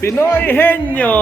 Pinoy Henyo.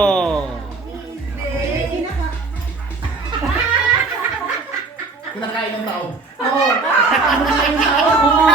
Kinakain ng tao. Oo. Kinakain ng tao. Oo.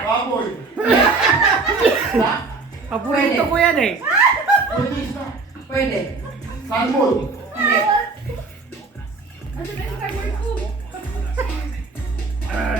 Baboy. Paborito ko yan eh. Pwede. Salmon. Hindi.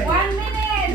One minute.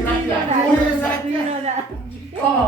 Oo.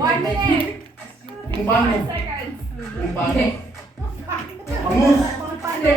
1 minute. Kumbano. 5 seconds. Kumbano. Hindi. Amus. Hindi.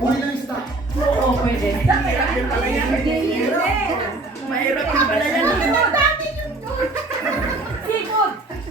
Uwi ng isda. Oo, pwede. Mahirap yung pala yan. Sikot. 30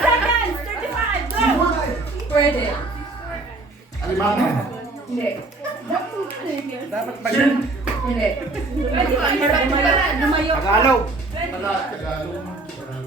seconds. 35. Go. Pwede. Alimango. Hindi. Dapat Sin. Hindi. Pwede ba? Hirap mo pala. Lumayo. Tagalog. Tagalog.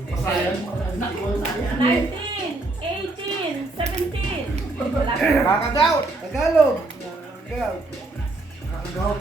Pasayan. 19, 18, 17. Wala pa. Kakagaw. Tagalog. Tagalog. Kakagaw.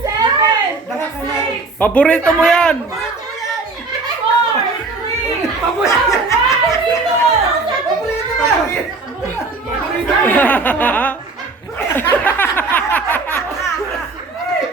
7, 6, Paborito mo yan. 4, 3, Paborito. 2, 1.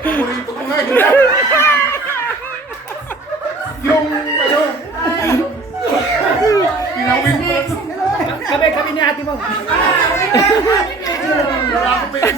Paborito ko nga. Yung ano. Pinawin ko. Kami ni ate mo. Wala ko pa yun.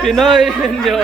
Pinoy Henyo.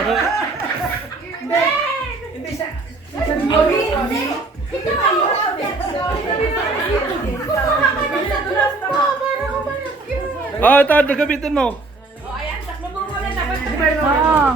Oh, ito, gamitin mo. O, ayan, takbo mo muna. Dapat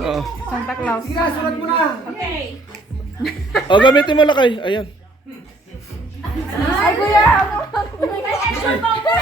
Oh. Santa Claus. Okay. Oh, gamitin mo lakay. Ayan. Ay, kuya! May extra powder.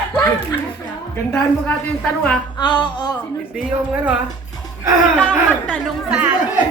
Gandahan mo kasi yung tanong ha. Oo. Hindi yung ano ha. Ikaw magtanong sa akin.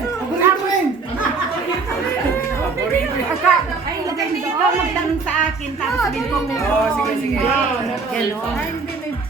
Ay, ikaw magtanong sa akin. Tapos sabihin ko kung sige. gano'n.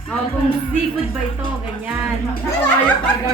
Oh, kung seafood ba ito, ganyan.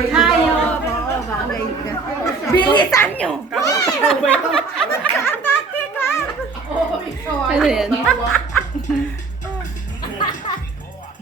Hayop. Oo, bagay ka. Bilisan nyo! Ikaw ba ito? Ano yan?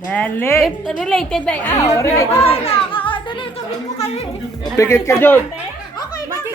Dali. Related ba? Pikit ka, Jod.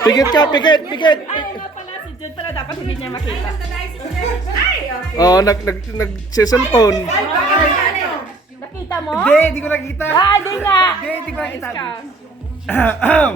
Pikit ka, pikit. Ay, nga pala si Jude pala. Dapat hindi niya makita. Ay, okay. Oh, nag-cellphone. Nakita mo? Hindi ko nakita. Ah, di nga. Hindi ko nakita. Ayos ka.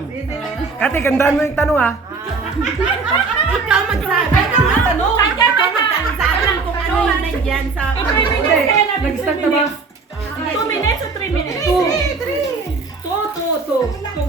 Kati, gandahan mo yung tanong ha. Ikaw magsabi. Ikaw magtanong. Ikaw magtanong sa akin kung ano yung nandyan sa... 3 minutes kaya natin. Nag-start na ba? 2 minutes o 3 minutes? 2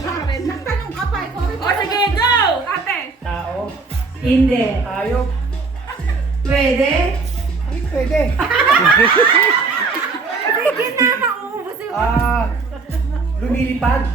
ka rin. Nagtanong ka pa. O, sige, go! Ate. Tao. Hindi. Hayop. Pwede? Ay, pwede. Sige na, mauubos yung... Lumilipad.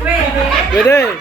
Pwede? Pwede.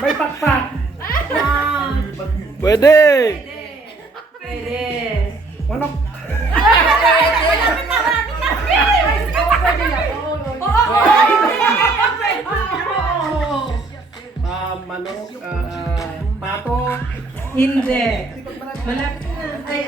May pakpak. Pwede. Pwede. Manok. Manok. Pato. Hindi. Malapit na. Ay,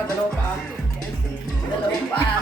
Dalawang paa. Dalawang paa.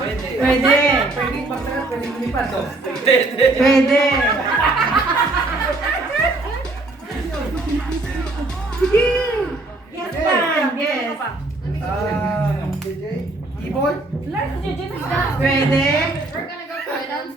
Pwede. pwede. Pwede bakla, pwede lumipad to. Pwede. Sige. Yes, ma'am. Yes. Ibon. Let's do this. Pwede. We're gonna go find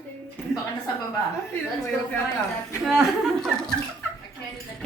baka nasa baba. Let's go find that.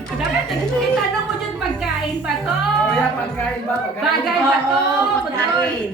Dapat itanong mo dyan pagkain pa to. Kaya pagkain ba? Bagay pa to. Pagkain.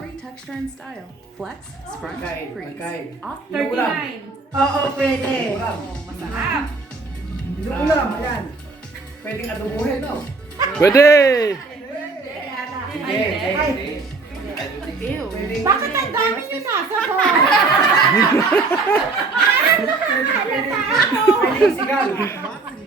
Every texture and style. Flex, scrunch, freeze. Pagkain. Off 39. Oo, pwede. Masarap. Inuulam, ayan. Pwedeng adubuhin, no? Pwede! Bakit ang dami niyo nasa ko?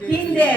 Hindi.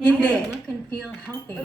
Hindi. Look and feel healthy.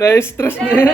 Na-stress na yan.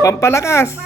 Pampalakas.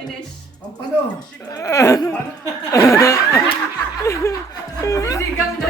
Finish. Sisigang na.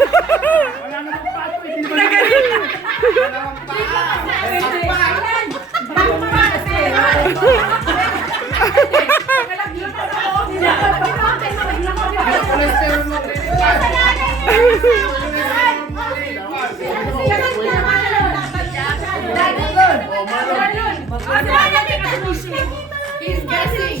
He's guessing.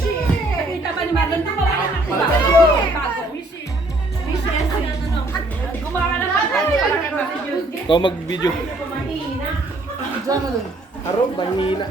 Kita pa ni Marlon, gumawa na ako. Bago. Gumawa na ako. Ikaw mag-video. Aro, mahina.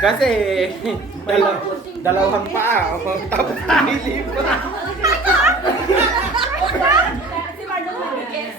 Kasi, dalawang paa. Tapos nilip. Si Marlon mag-guess.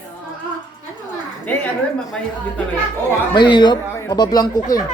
Hindi, ano yun, mahirap din talaga. Mahirap. Mabablangko ka eh.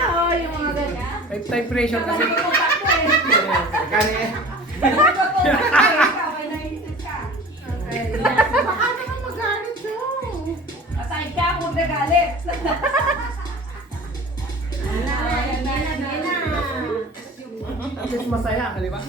May time pressure kasi. Kani eh. Asay ka, huwag nagalit. Just masaya, di ba?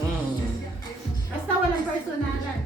Basta walang personalan.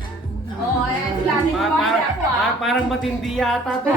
Oo, sila ni Marlon ako ah. Parang matindi yata to.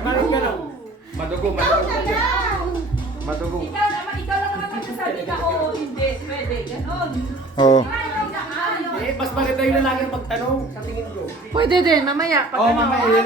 Parang gano'n. Madugo. Madugo. Ikaw lang naman magsasabi na oo, hindi, pwede, ganon. Oo. Eh, mas maganda yung lalaki ang magtanong sa tingin ko. Pwede din, mamaya. Oo, mamaya.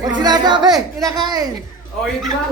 Pag sinasabi, kinakain. Oh, yun di ba?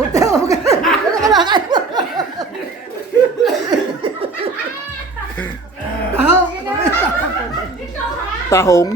tahong.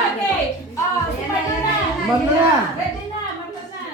Okay, si Marlon na. Ready na, Marlon na.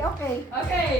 Okay. Okay,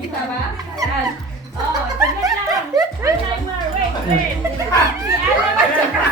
kita ba? Ayan. Oh, tignan lang. Timer, wait. Si Alan at saka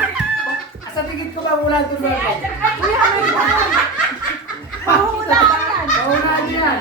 Sa tingin ko ba mula doon ba? Mahulaan yan.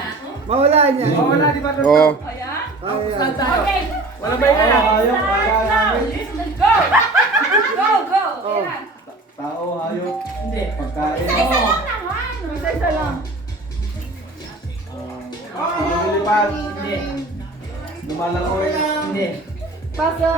Mawalaan niya. Mawala di ba doon? Oo. Ayan. Saan tayo? Okay. Wala ba yun? Go! Go, go! Ayan. Tao, hayop, Hindi. pagkain. Isa lang. Lumilipad. Hindi. Lumalangoy. Hindi. Paso.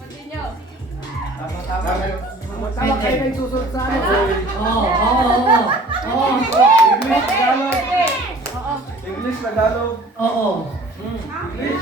Continue. Tama kayo may susunod sa ano. English, Tagalog. English, Tagalog.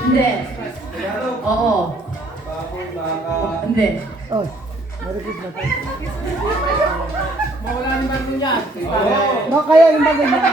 Hindi. Tagalog. Oo. Baboy, baka. Hindi. Oh, marikit na tayo. Mawala ni Marlon yan. No, kaya yung bagay niya.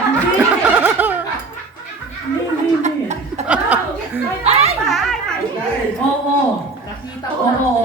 Oo. Nakita ko. Oo.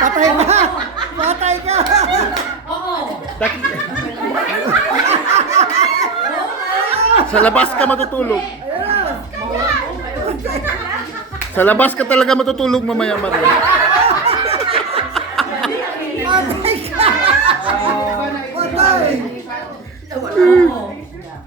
Patay ka! Patay ka! Sa labas ka matutulog. Sa labas ka talaga matutulog mamaya, Mario. Patay ka! Patay!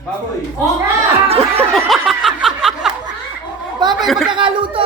Baboy. Babay, magkakaluto!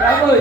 Baboy.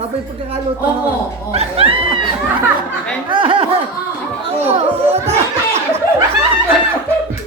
Babay, pagkakaluto.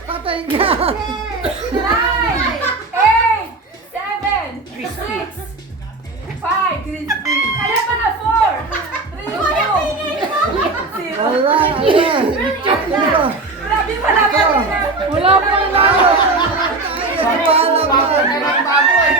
Patay ka! 9, 8, 7,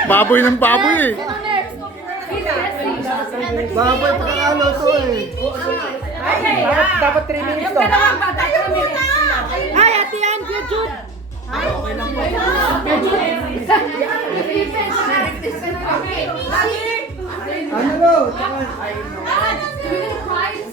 Baboy ng baboy eh. Baboy pagkakaluto eh. Dapat 3 minutes Yung to. dalawang bata, 3 minutes. Ay, ate yan, YouTube. Ano lo?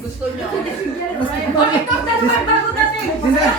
Gusto niyo.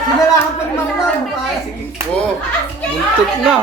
Sinalahan pa ni Mama. Oo. Muntik na.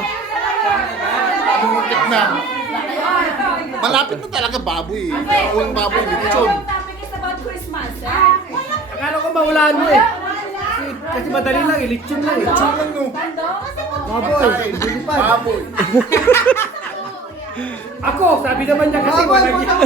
Muntik na. Malapit na talaga baboy eh. Yung baboy, lechon. Topic is about Christmas. Akala ko mahulaan mo eh. Kasi madali lang, ilitsyon lang eh. Lechon lang no. Baboy, lilipad. Baboy. Ako, sabi naman niya kasi Baboy, walang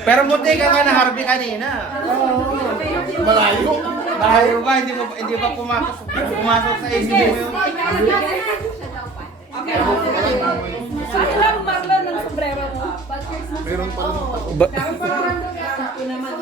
Pero buti ka nga na Harvey kanina. Malayo. Malayo ba? Hindi ba pumasok sa isip mo yun? Ilang Marlon ng sombrero mo? Meron pa rin. Ba-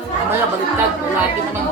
Mamaya baliktad. Lalaki naman.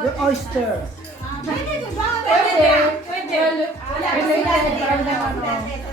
Yung oyster.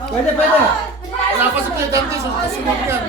Pwede, pwede. Wala pa sa Dante. Susunod yan.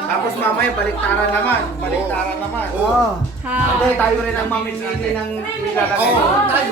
Tapos mamaya baliktaran naman. Baliktaran naman. Oo. Hindi, tayo rin ang mamimili ng ilalagay. Oo, Tayo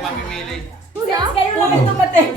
mamimili. Since kayo lang ito matek.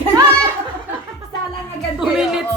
Salang agad 2 minutes.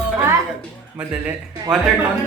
Madali. Water down.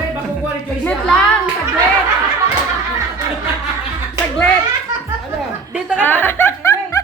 Saglit lang, saglit. Saglit. Dito ka.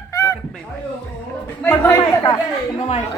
Bakit may? Mag-mic ka. Mag-mic.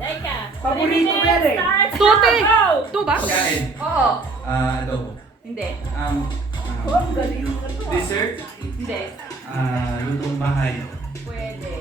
Teka. Paborito ko yan eh. Tuti. Tu ba? Kain. Oo. Adobo. Hindi. Dessert. Hindi. Lutong bahay. Pwede.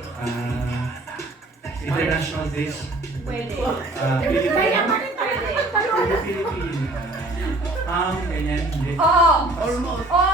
International dish. Pwede. Filipino. Pwede. Philippine. Ganyan. Hindi. Oo. Oo.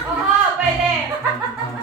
Oo, pwede.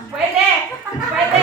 Pwede. Pwede.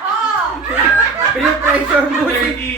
Oo. Pinipressure mo. Turkey.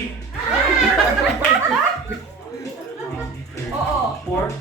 Oo. Pork.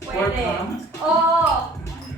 Pork Pwede. ham. Oo.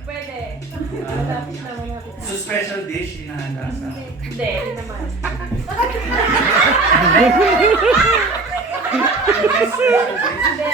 Pwede. So special dish inahanda sa Hindi. Naman. Hindi.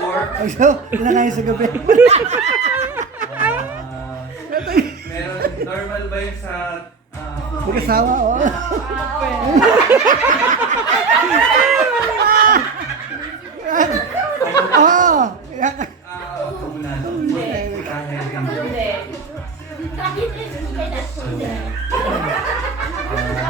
pork. So, kinakain sa gabi. Meron normal ba yun sa Mag-asawa, oh. Oo. kabunado? Hindi.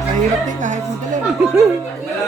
Mahirap din kahit mo talaga.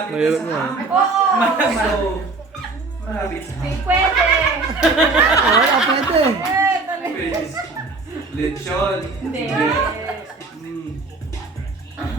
Mahirap na. Oo. Malapit sa Pwede. Oo, pwede. Pwede. Lechon. Hindi. Mm.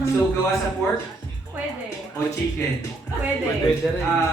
So gawa sa pork Pwede. o chicken? Pwede.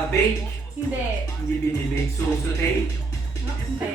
Bake. Hindi. Hindi binibake. So saute. Hindi.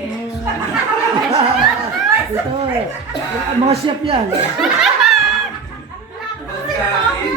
Ito, mga chef yan. Pagkain.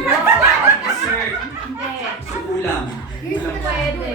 Dessert. Hindi. So ulam. Ulam. Pwede.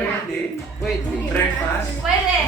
Pwede. Breakfast. Pwede.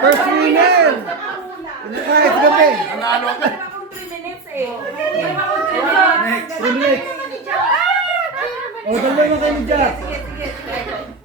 First winner! Kinakain sa gabi. Nanalo agad. 3 minutes eh. Next. 3 minutes. O, dalawa na kayo mag-jack.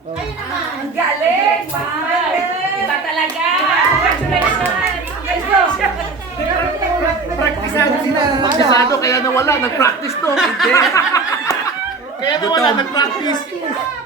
Ang galing! Wow! Iba talaga! Congratulations! Praktisado sila. Praktisado kaya nawala. Nag-practice to. Hindi. Kaya nawala. Nag-practice.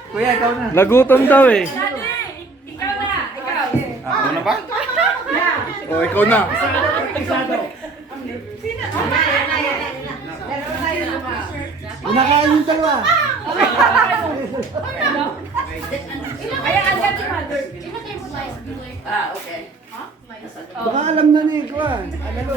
Kuya, ikaw na. Nagutom daw eh. Daddy! Ikaw na! Ikaw! Ako na ba? O, ikaw na. Kinakain yung dalawa. Kaya agad si mother. Okay. Baka alam na ni Kuan. Alalo.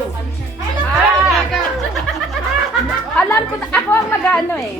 Alam ko na ako ang mag-ano eh.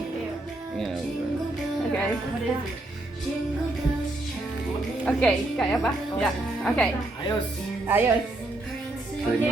Yeah. Okay. Okay, kaya ba? Yeah. Okay. Ayos. Ayos. Okay, 3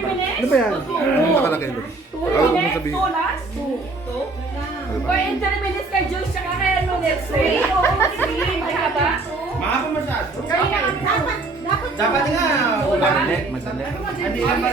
minutes. Ano ba yan? Ano nakalagay doon? 2 minutes. 2 last. 2. For in 3 minutes kay Joyce tsaka kay Lunes. 3. Oo, 3. May haba. Mahaba masyado. Kanina kami Dapat nga. Madali, madali. Hindi naman.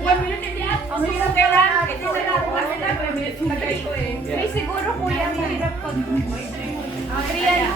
1 minute hindi at. Ang hirap kaya. Ito na lang ako kasi na 3 minutes lagay ko eh. 3 siguro kuya. Mahirap pag 3 yan.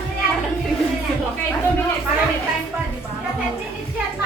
Okay, 2 minutes. May time pa, di ba? 10 minutes yan.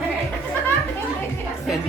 Okay.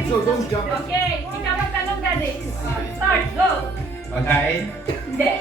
So don't jump. Okay, ikaw ang tanong daddy. Start, go! Pagkain. Hindi.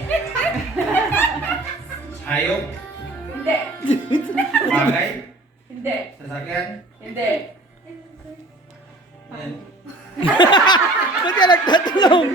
Hayop. Hindi. Bagay. Hindi. Sasakyan. Hindi. Yan. Ba't ka nagtatanong?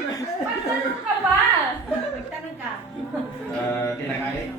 Magtanong ka ba? Kinakain.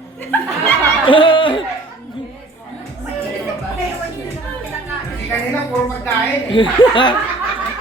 Kasi kanina puro pagkain eh.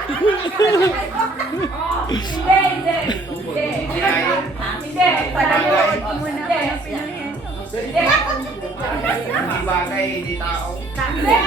Oh, hindi, hindi. Hindi. Hindi. Palayon. Hindi. Hindi. Hindi bagay, hindi tao. Hindi.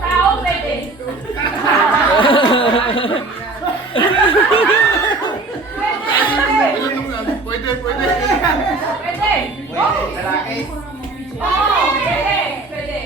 Tao pwede. Pwede, pwede. Pwede. Go. Lalaki. Oo, pwede. Pwede.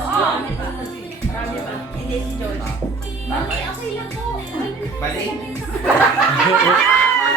Oo. Bali.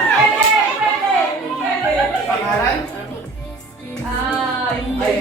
Pwede, pwede. Pwede. Pangalan. Hindi.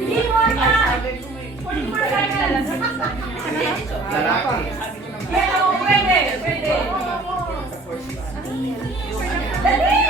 Hindi mo na. 44 seconds. Lalaki. Pero pwede, pwede. Dali!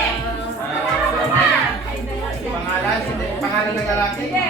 Pangalan. Pangalan ng lalaki. Hindi.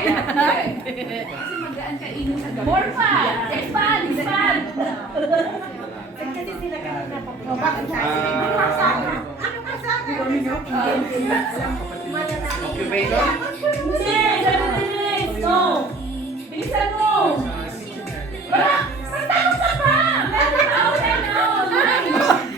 More pa. Expand, expand. Occupation. Hindi, 7 minutes. No. Bilisan mo. Wala. Magtanong ka pa. Meron ka ako na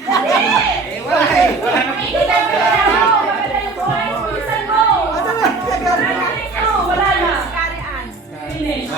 Dali! Eh, wala eh. Wala na. Hindi na bilisan mo. Maganda yung voice. Bilisan mo. Bilisan mo. Wala na. Finish.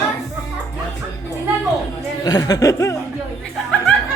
Tingnan mo.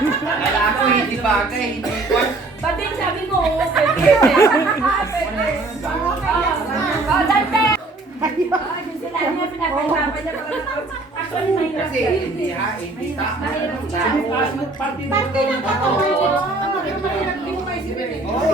Lalaki, hindi bagay, hindi kwan. Bating sabi mo, pwede. Pwede. Oh, dante! Yung sila niya, pinagkaibaban niya. Actually, mahirap Kasi yan. hindi ha, hindi tao. Parte ng katawan. Oo,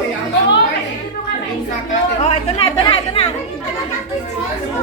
yung Oo, ano kasi eh. dito nga may Yung isip saka. mo. Oh, ito na, ito na, ito na.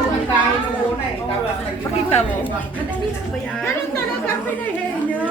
Ang tayo nung una eh. Tapos Pakita mo. Ganun talaga pinahin nyo.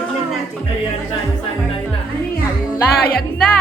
Layan na!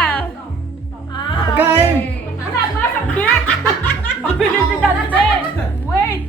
Pagkain! Wala ba sa bit? Ang bilis ni Dante. Wait.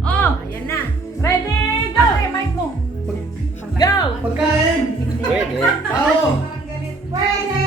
Oh, Ayan na. ready, go. Mic mo. Go. Pagkain! Pwede. Tao! Pwede!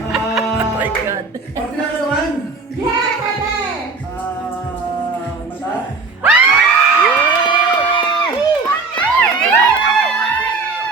Oh my God. Parte na naman! Yeah, pwede! Mata?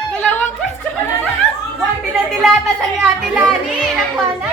Dalawang question. 1 pinadilata sa ni Ate Lani. Nakuha na.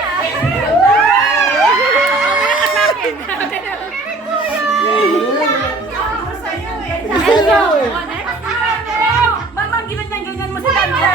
Hello! Mamang ginanyan-ganyan mo sa Dante.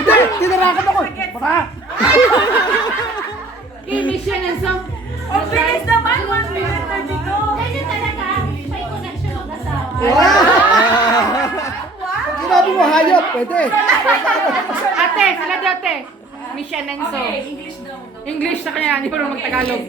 Hindi! Tinarakan ako! Mata! Mission and song. Ang bilis naman. 1 minute 30 go. Ganyan talaga. May connection ang asawa. Pag sinabi mo hayop, pwede! Ate, sila dati. Mission and so. Okay, English daw. English sa kanya, hindi ko naman Tagalog.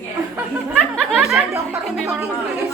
Masyado akong pakimok-English.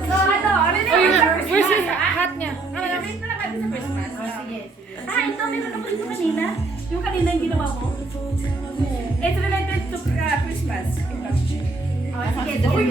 So ano, ano na Uy, yung sa where's Christmas? his hat niya? Wait na lang natin sa Christmas. Ito, meron ako ito kanina. Yung kanina yung ginawa mo? It's related to Christmas. Sige, pwede.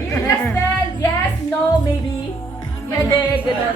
You just tell yes, no, maybe. Pwede, gano'n.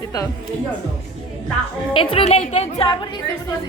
Ito. It's related sa Christmas.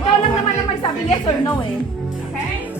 Ikaw lang naman ang magsabi yes or no eh. Okay?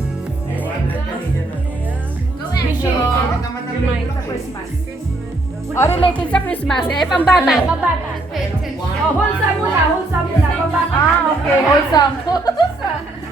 Go, Mishi. Sa Christmas. O, related sa Christmas. Eh, pambata. Pambata. O, wholesome muna. Wholesome muna. Pambata. Okay. Wholesome.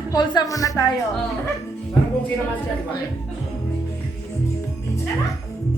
Wholesome muna tayo. Parang kung sino man siya, di ba?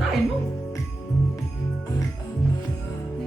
Sain mo.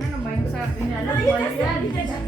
Ano ba yung sabi niya?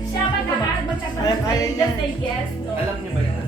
Siya ba Kaya niya. just say yes, no? Alam niyo ba yan?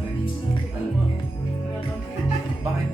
Bakit?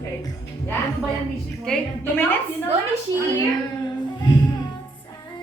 Okay. Yan, ano ba yan, Mishi? Okay, 2 minutes? Go, Mishi.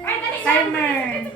Ay, dali lang. Timer.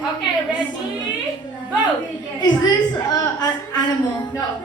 Okay, ready? Go! Is this an animal? No.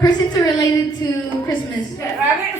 Person to related to Christmas? Slide!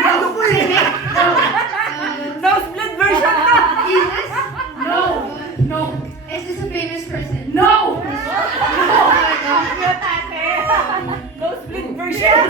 No. No split version na! Is this? No! No! Is this a famous person? No! Oh my God. No split version!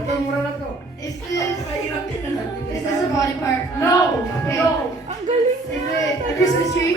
Ito, mura lang to. Is this a body part? No! Okay. No! Is it a Christmas tree?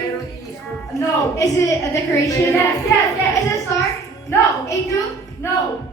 No! Is it a decoration? Yes, yes, yes. Is it a star? No! Angel? No!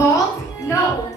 Ball? No!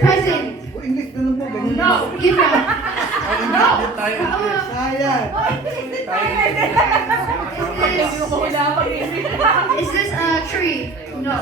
Present? English na lang mo, ganyan. No! Gift wrap? Sayang. Is this a tree? No!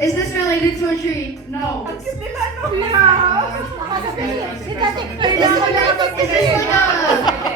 Is this related to a tree? No! Is this like a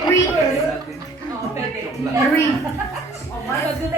wreath? A wreath.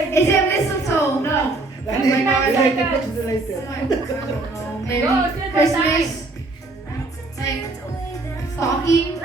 Is it mistletoe? No! Related, what's related? Maybe Christmas. Like stocking.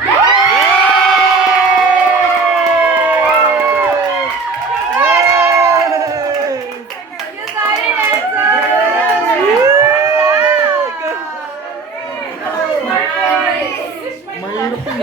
Mahirap yun.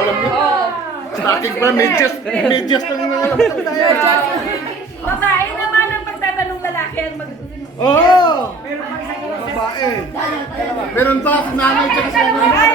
Alam mo. Stocking ba? Medyas lang yung alam ko. Babae naman ang magtatanong lalaki ang mag... Oo! Babae. Meron pa si nanay tsaka si nanay.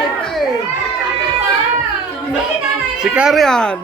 Si Karian.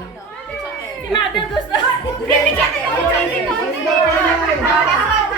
Si Mother gusto.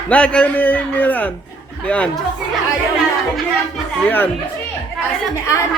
Nay, kayo ni Miran. Lian. Lian.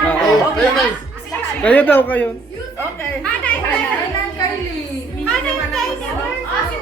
Oo. Ayun na. Kayo daw, kayo.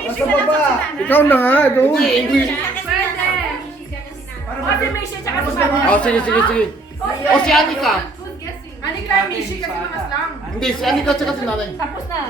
Nasa baba. Ikaw na nga, doon. English. O, si Mishi tsaka si Mother. Oh, sige. O si Anika. Anika, Mishi kasi mga slang. Hindi, si Anika tsaka si nanay. Tapos na.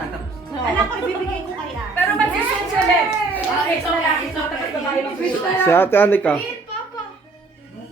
Anak ko, ibibigay ko kay Ann. Pero mag-switch ulit. Okay, so lalaki, so tapos babae mag-switch. Si Ate Anika.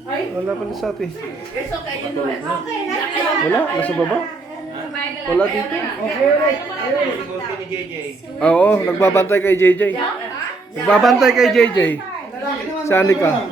Wala pa na sa ate. It's okay, you know it. Wala, nasa baba. Wala dito. Siguro ni JJ. Oo, nagbabantay kay JJ. Nagbabantay kay JJ. Si Anika.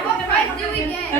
What price do we get?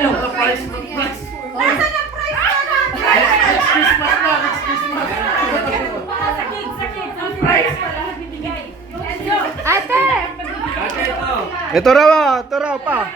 Ate! Ito raw pa.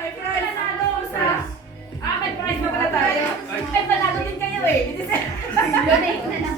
May prize pa pala tayo. Ay, panalo din kayo eh. Donate na lang.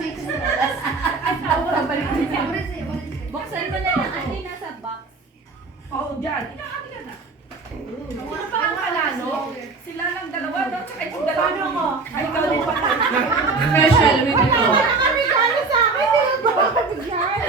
Buksan ko na lang. Ano yung nasa box? Oo, dyan. Ikakati ka na. Ano pa ang panalo? Sila lang dalawa, no? Tsaka itong dalawa mo. Ay, ikaw din pa. Special. Regalo sa akin. Hindi ko mabibigyan.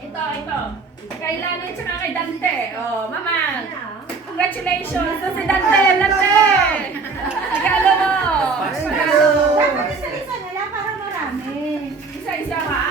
Ito. Kay Lana tsaka kay Dante. Oh, mama. Congratulations sa si Dante. Regalo mo. Isa-isa na lang para marami. Isa-isa ka.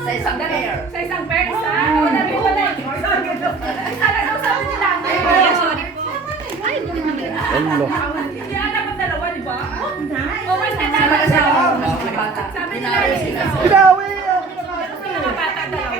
Sa isang pair. Sa isang pair, isa. O, nabi mo na. Isa lang daw sabi ni Lana. Sorry po. Ano? Hindi alam ang dalawa, di ba? Nice. O, mas nadala siya. Sabi ni Lana. Pinawi! Mga bata dalawa.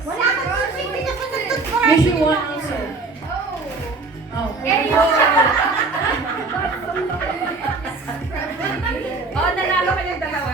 Wala ka toothpick. Hindi ka pa nag-toothbrush. Mission one also. Eh, yun. Oh, nanalo kayong dalawa.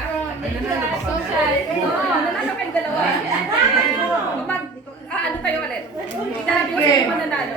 Social. Oo, nanalo kayong dalawa. Ano tayo ulit? Sabi ko sa'yo mananalo.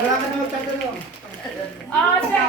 Wala ka na magtatanong. Oh, sir.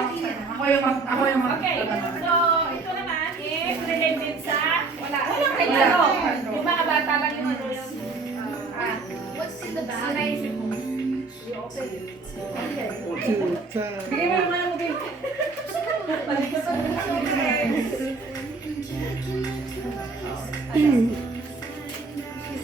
Ako yung okay, so ito naman is related sa wala kay ano. Yung mga bata lang yung ano yung what's in the bag? Naisip mo. Bigay mo naman ang mobile.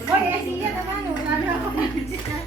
Hoy, siya naman. Wala na ako.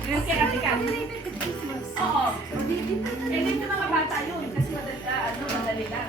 Yung kaya tika. Oo. Eh, dito mga bata yun. Kasi madali lang.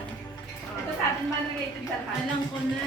Ito sa atin man related sa atin. Alam ko na.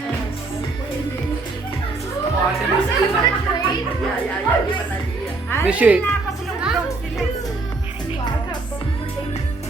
Mishi.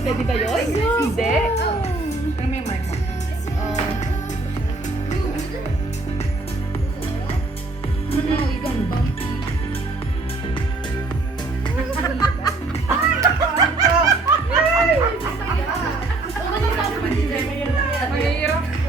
Pwede ba yun? Hindi. May mic mo.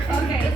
Okay.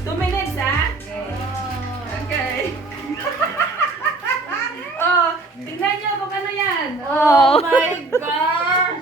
2 minutes, ha? Okay. Oh, tingnan niyo kung ano yan. Oh my God!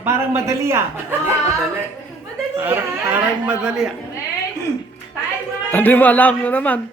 Parang madali ah. Madali yan. Parang madali. Okay. Timer. Hindi mo alam na naman.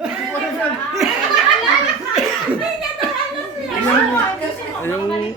Yung... Okay.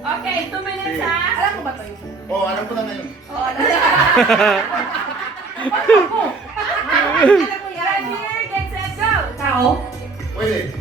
Okay, 2 minutes, ha? Alam mo ba ito? Oh, alam ko na ngayon. Oh, alam mo. Ready, get set, go! Tao? Pwede.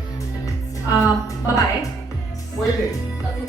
Babae? Pwede.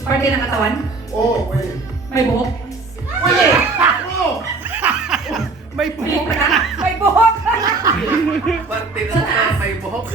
Parte ng katawan? Oo, pwede. May buhok? Pwede! Oo! May buhok. May buhok! Parte na sa may buhok.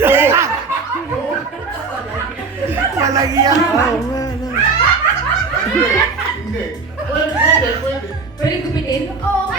Walang iyan. Oo nga. Hindi. Hindi. Pwede. Pwede. Pwede gupitin? Oo.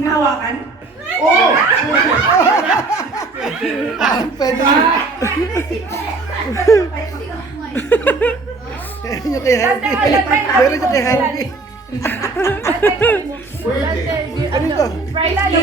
Hinahawakan? Oo! Pwede. Meron nyo kay Hardy. Meron nyo kay Hardy. Pwede. Ano ito? Right, Lagi.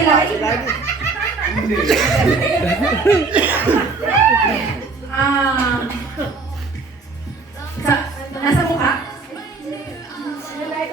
Hindi. Nasa mukha?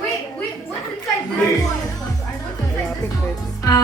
Wait, what's inside Hindi. that one? Lapit, pwede.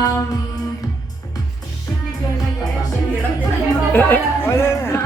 Wala na.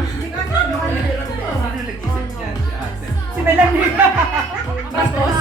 Si Melanie. Bastos?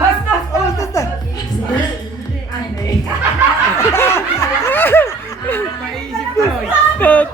Bastos? Oh, tata. Ay, hindi. Napaisip ko. But...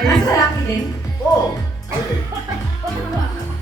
Nasa laki din? Oo. Pwede.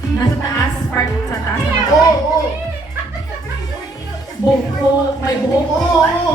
Nasa taas? Part sa taas? Oo! Oo! Buhok? May buhok? Oo! Oo!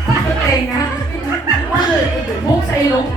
Sa tenga? Pwede. Buhok sa ilong?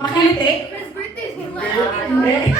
Makiliti? His birthday's Hindi.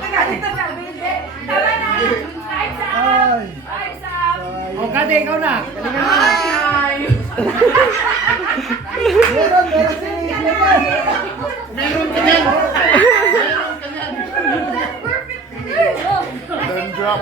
Nagalit na sabi, hindi. Tama na. Time's up. Ay. Time's up. O, Kade, ikaw na. Galingan mo. Ay! Meron si Leonard. Meron ka yan! Meron ka yan! Then drop.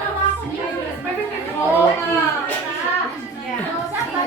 Oo nga.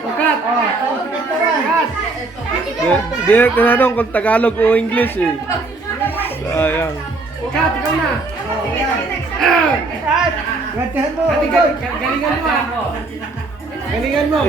Kat. Kat. Hindi na tinanong kung Tagalog o English eh. Sayang. Kat, ikaw na. Gantihan mo. Galingan mo ah. Galingan mo.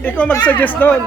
Ikaw mag-suggest doon.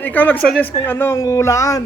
Ikaw mag-suggest kung ano ang hulaan.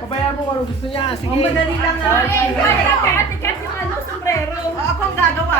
Pabayaan mo kung ano gusto niya. Sige. Ang madali lang nga. Ate Kat yung ano, sombrero. Ako ang gagawa.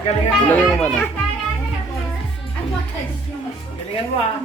Galingan mo. Galingan mo man ah. Galingan mo ah.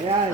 Ayan.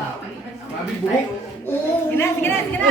Sabi buhok. Sige na, sige na, sige na.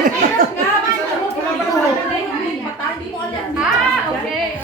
Okay.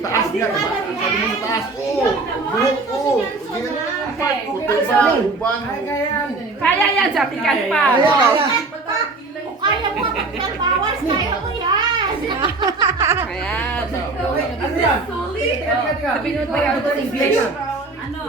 Taas yan. Sabi mo na taas. Oo! Buhok! Oo! Sige na. Puto ba? Uban? Kaya yan, sa tikan pa. Kaya mo ang powers, kaya mo yan. Kaya, Ano yan? pinutbayan ko sa English. Ano?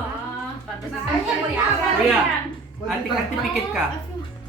Kuya, antik-antik pikit ka.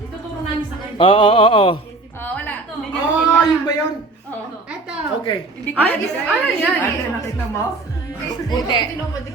Ituturo namin sa kanya. Oo. Wala. Oh, yun ba yun? Ito. Okay. Ate, nakita mo? Hindi.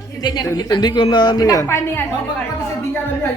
Hindi niya nakita. Hindi ko na ano yan. Tinakpan niya. Pati sa di niya alam yan.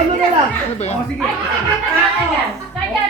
Ano na lang? Ano ba yan? Sige. Teka.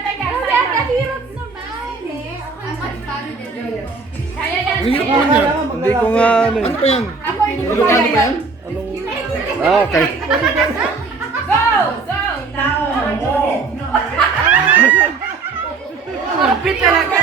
Kahirap naman eh. Kaya yan. Ang hirap naman yan. Hindi ko nga ano Ano eh. ba yan? Ako hindi ko Ilocano ba kaya. yan? Okay. Go! Kapit talaga.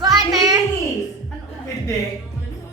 Go, ate. Hindi.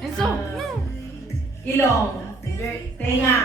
Enzo. Ilong. Hindi. Tenga.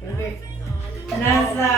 Hindi. Nasa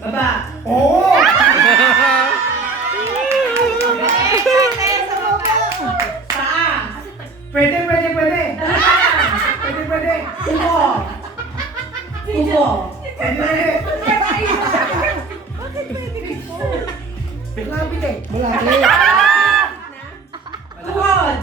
baba. Oo! Paa. Pwede. Pwede. Ubo. Ubo. Pwede. Malapit eh. Malaki. Tuhod.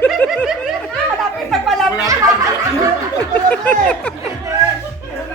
Malapit na pala.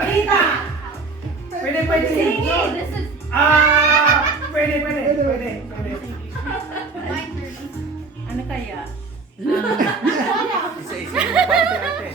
Kita. Pwede. Singit. Pwede. Ano kaya? Isa-isa yung parte, ate.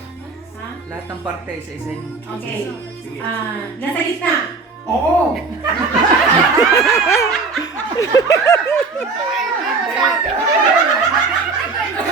Ha? Lahat ng parte, isa-isa yung... Okay. Sige. Nasa gitna. Oo!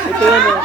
Ito yan oh.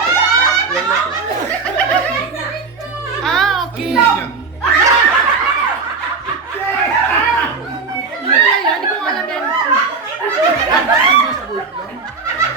Okay. Ano yan?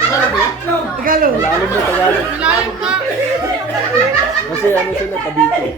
Tagalog ba yan? Tagalog. Tagalog mo, Tagalog. Kasi ano sila, Cavite.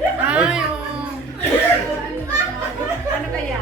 Ano kaya?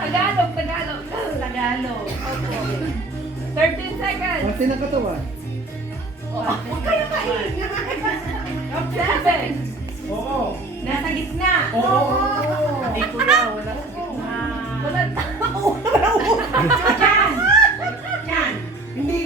Tagalog. Tagalog. 13 seconds. Ang sinakatawan. Huwag kayo kayo. 7. Oo! Nasa gitna. Oo! Hindi ko na. Wala. Wala. Diyan. Diyan. Hindi.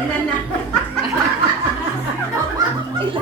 Ilan na?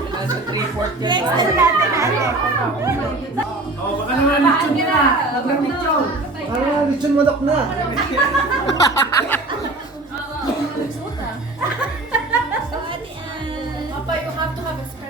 Nasa 3/4 yan. Oh, baka naman lechon na. Huwag lang lechon. Ano na, lechon manok na.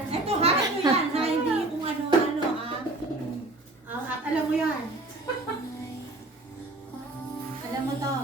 Ito ha, ano yan? Ha, hindi kung ano-ano ha. Alam mo yan. Alam mo to.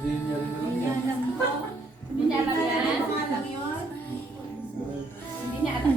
Hindi niya rin alam Hindi yan. alam mo. Hindi niya alam yan. Ano alam yun? Hindi niya alam.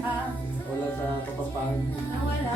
Wala sa kapampangan. Wala.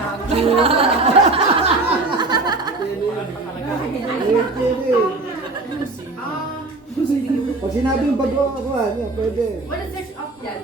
Pag sinabi yung bago ako, yan, pwede. What is search up yan?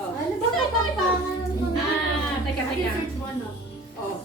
Ano ba kapampangan ng mga? Teka. Oh.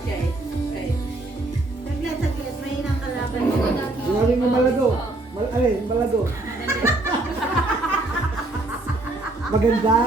Okay. Saglit. May inang kalaban. Sinabi mo malago. Malago. Maganda.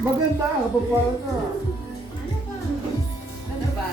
Maganda, kapampangan ka. Ano ba?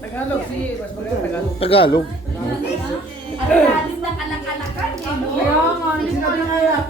Tagalog, sige. Mas maganda Tagalog. Tagalog. Ang lalim ng alak-alakan eh, no? Sinabi nga yan.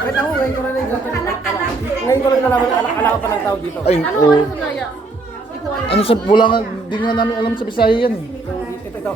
Wait ako, ngayon ko na Ngayon ko lang nalaman na alak-alak pa ng tawag dito. Ay, oh. Ano sa wala nga, di nga namin alam sa Bisaya yan. Ito.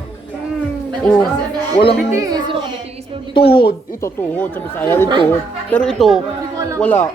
Oh, walang tuhod. Ito tuhod sa Bisaya din tuhod. Pero ito wala.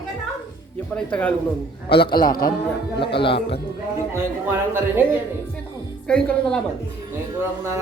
Yung pala yung Tagalog nun. Alak-alakan. Alak-alakan. Ngayon ko lang narinig yan eh. Ngayon ko lang nalaman. Ngayon ko lang na...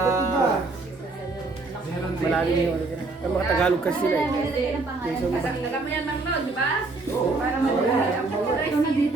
Malalim yung ano dyan. Ang mga Tagalog kasi sila eh. Alam mo yan ng log, di ba? Oo. Para mag-alay ang polarizing.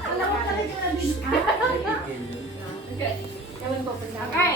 Alam mo talaga na din. Okay. Okay.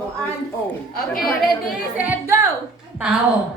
Okay, ready, set, go! Tao.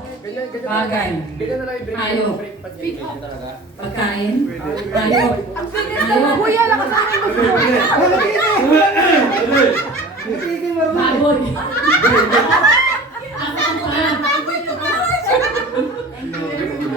Bagay. Ganyan na lang i-break. Hayop. Break. Pagkain. Hayop. Ang bilis naman, kuya, lakasan mo. Baboy. Apat pa.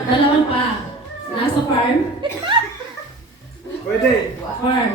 Dalawang pa. Nasa farm. Pwede. Farm.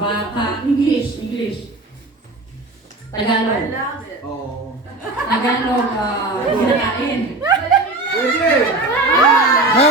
Baka. English. Tagalog. Tagalog. Kinakain. Pwede. Ha?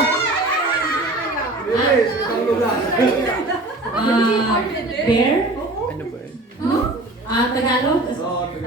Pwede. Isang lugar. Bear. Ano ba yun? Tagalog.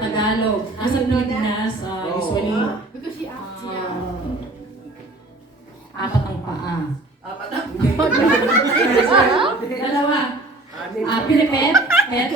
Tagalog. Nasa Pilipinas, usually, apat ang paa. Dalawa. Pilipet. Pet.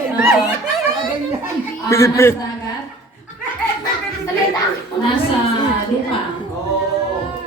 Pilipet. Nasa dagat. Nasa lupa.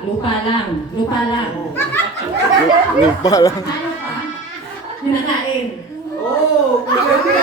Lupa lang. Lupa lang. Ano pa? Kinakain. Oo, pwede.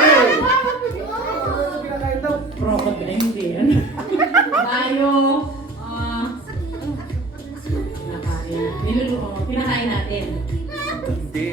Crocodile hindi yan. Tayo, pinakain natin. Hindi.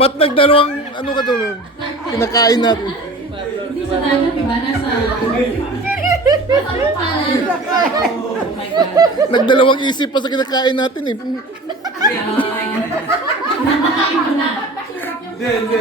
Ba't nagdalawang ano ka doon? Kinakain natin. Hindi sa dagat, diba? Nasa lupa lang. Oh my God. Nagdalawang isip pa sa kinakain natin eh. Nakain mo na. Hindi.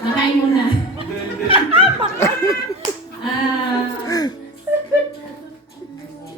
Nakain mo na.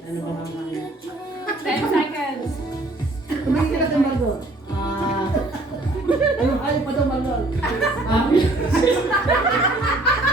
Ano ba mga 10 seconds. Tumingin ka natin bago. Anong ayaw pa daw magal?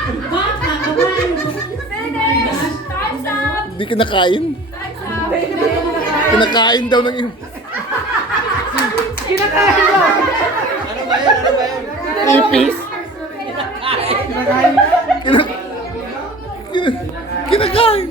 Baka, kabayo. Finish! Time's up! Hindi kinakain. Time's up! Kinakain daw ng Ano ba yun? ipis. Kinakain.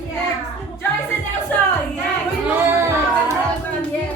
Joyce and Elsa! Yes!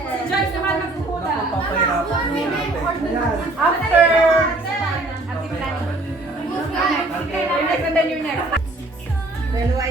Si Joyce naman magpupunta. After... Next and then you're next. Dalawa.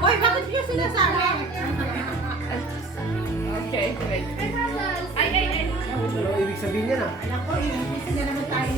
Hoy, bakit niyo sinasabi? Okay, wait. Ay! Ano ibig sabihin niya na?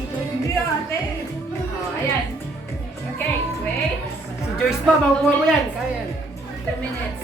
Hindi ate. Oh, ayan. Okay, wait. Si Joyce pa, makukuha mo yan. Kaya yan. 2 minutes.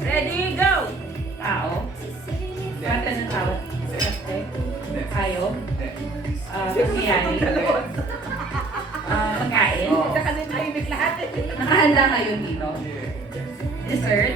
Ready, go! Tao. Kanta ng tao. Hayop. Pagkiyari. Pagkain. Nakahanda lahat. Nakahanda kayo dito. Dessert.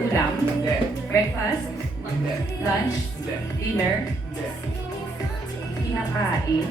Ulam. Breakfast. Lunch. Dinner. Kinakain.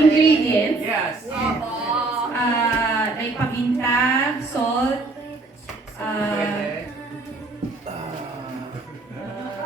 Ingredients. Yes. Like paminta, salt,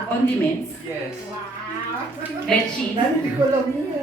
condiments, Yes. bedsheet, Hindi ko alam yun.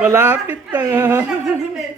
Malapit na nga.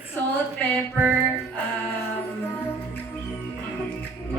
salt, pepper,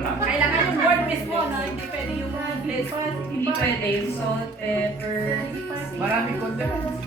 kailangan yung word mismo, no? Hindi pwede yung English. Hindi pwede yung salt, pepper, Maraming condiments.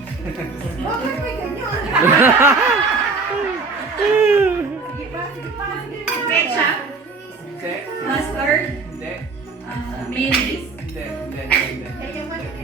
ketchup, Hindi. mustard, Hindi. mayonnaise, Hindi.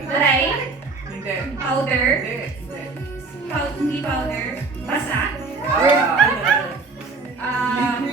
dry, Hindi. powder, Hindi. hindi powder, basa,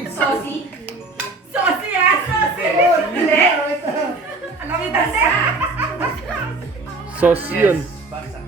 saucy. Saucy, saucy! Hindi! Alam mo yung tasa? Sauce yun. Basa.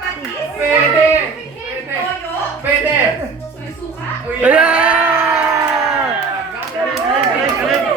Patis? Pwede! Toyo? Pwede! Soy suka? Ayan!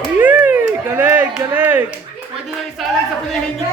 Yee! Galing! Pwede na isalay sa pilihin niyo.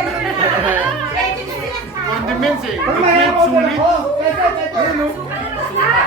Condiments eh. Pag may ako, sulit. Ayun o.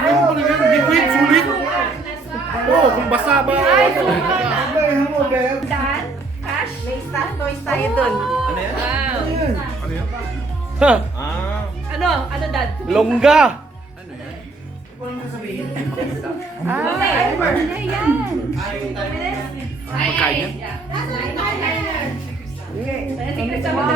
Ayun pa rin. Liquid, sulit. Oo, kung basa ba. Pag may hangover. Dan? Cash? Toys tayo dun. Ano yan? Ano yan? Ha! Ah. Ano? Ano, Dad? Longga! Ano yan? Ay, ano na yan? Pagkain yan.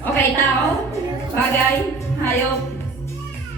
Okay, tao, bagay, hayop,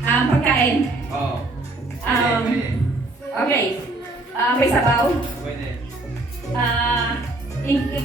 pagkain. Oo. Okay, may sabaw. Pwede.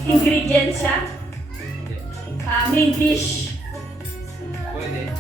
Ingredients siya. Main dish. Pwede.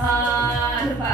Ano pa?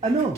Ano?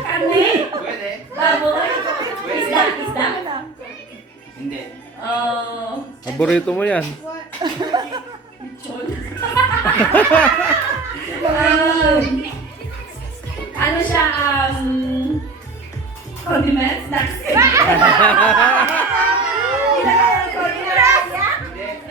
Karne. Pwede. Baboy. Isda. Hindi. Paborito mo yan. Ano siya? Condiments?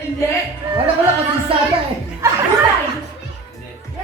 Hindi. Wala ko lang kasi sada eh. Gulay.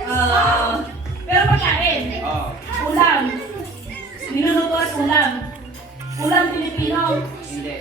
Hindi. Pero pagkain. Oo. Ulam. Niluluto at ulam. Ulam Pilipino. Hindi.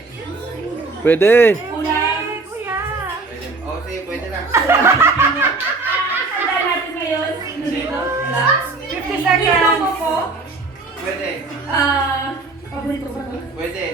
Pwede. Ulam. Pwede. Oo, sige, pwede lang. Handa natin ngayon. Niluluto. Wala. 50 seconds. ko. Pwede. Paborito ko ba? Pwede.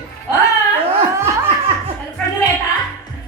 Kaldereta?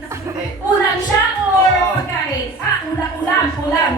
Hindi. Ulam siya o Oo. pagkain? Ulam.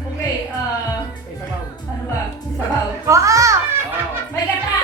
Okay, ano ba? Sabaw. Oo. May gata!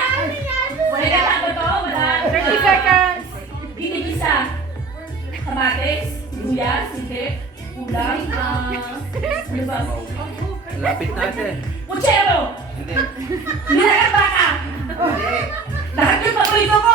May gata ba to? Wala. 30 seconds. Ginigisa. Kamatis, luyas, hindi. Ulam. Ano ba? Lapit natin. Puchero! Hindi. Nilagang baka! Hindi. Lahat yung paborito ko!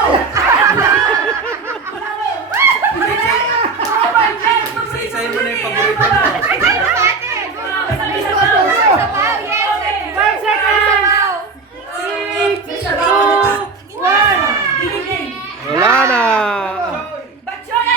Wala mo! Oh my God! Isa-isahin mo na yung paborito mo. Okay. 5 seconds. 6, 2, 1. Wala na. Batchoy!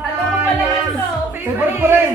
Alam mo pala ito. Favorite ko rin.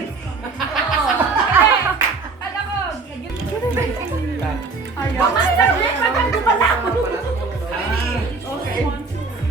Alam ko. Maganda pala ako.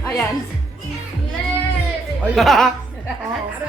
Ayan. Ay,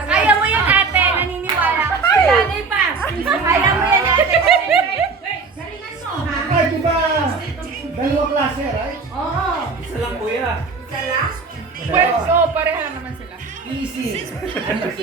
Kaya mo yan, ate. Naniniwala ka. Lagay pa. Kaya mo yan, ate. Galingan mo, ha? ay, di ba? Dalawa klase, right? Oo. Isa lang kuya. Pwede, pareha naman sila. Easy.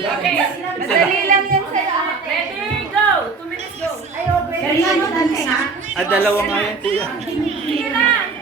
Okay. Madali lang yan sa'yo, ate. Ready, go. 2 minutes, go. Ay, okay. Galingan mo, ate, ha? Dalawa nga yan kuya. Hindi lang.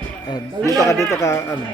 Dito ka. Ano?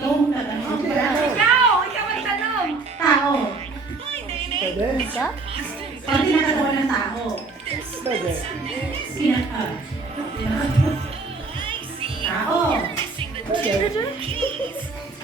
Ikaw ang tanong. Tao. Pwede? Pag tinatawa ng tao. Pwede. Tao. Pwede.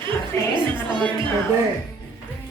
Ate, nakatawa ng tao. Pwede.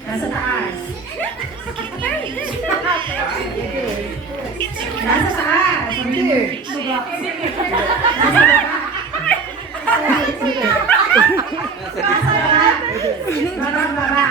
Nasa taas. Nasa taas. Hindi. Nasa baba. Parang baba.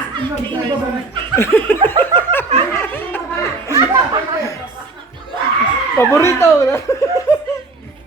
Paborito.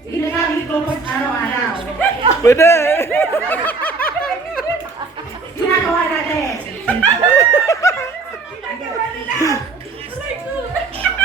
Ginagamit ko pag araw-araw. Pwede. Ginagawa natin.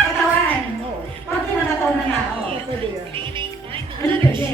Katawan. Pag kinakatawan ng tao. Ano pwede?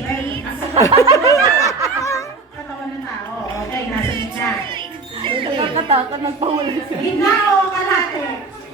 Katawan ng tao. Okay, nasa gitna. Nakakatakot ng pahuli. Gitna o kalate?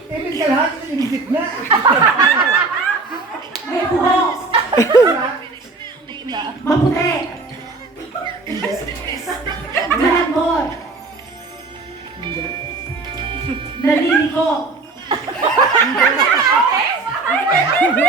Ibig ka lahat, ibig na. May buhok. Maputi. Malambot. Naliliko.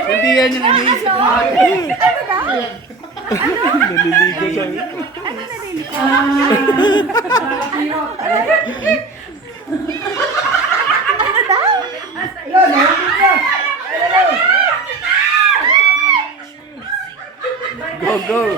Hindi yan yung iniisip mo. Naliligo siya. Yan, nahapit na. Go.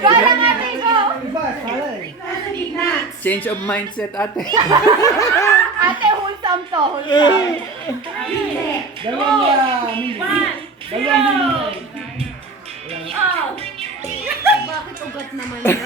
Go lang ate, go. Iba, sala eh. Nasa gitna. Change of mindset ate. Ate, wholesome to, wholesome. Hindi. Dalawang mili. Dalawang mili. Oh. Bakit ugat naman yan?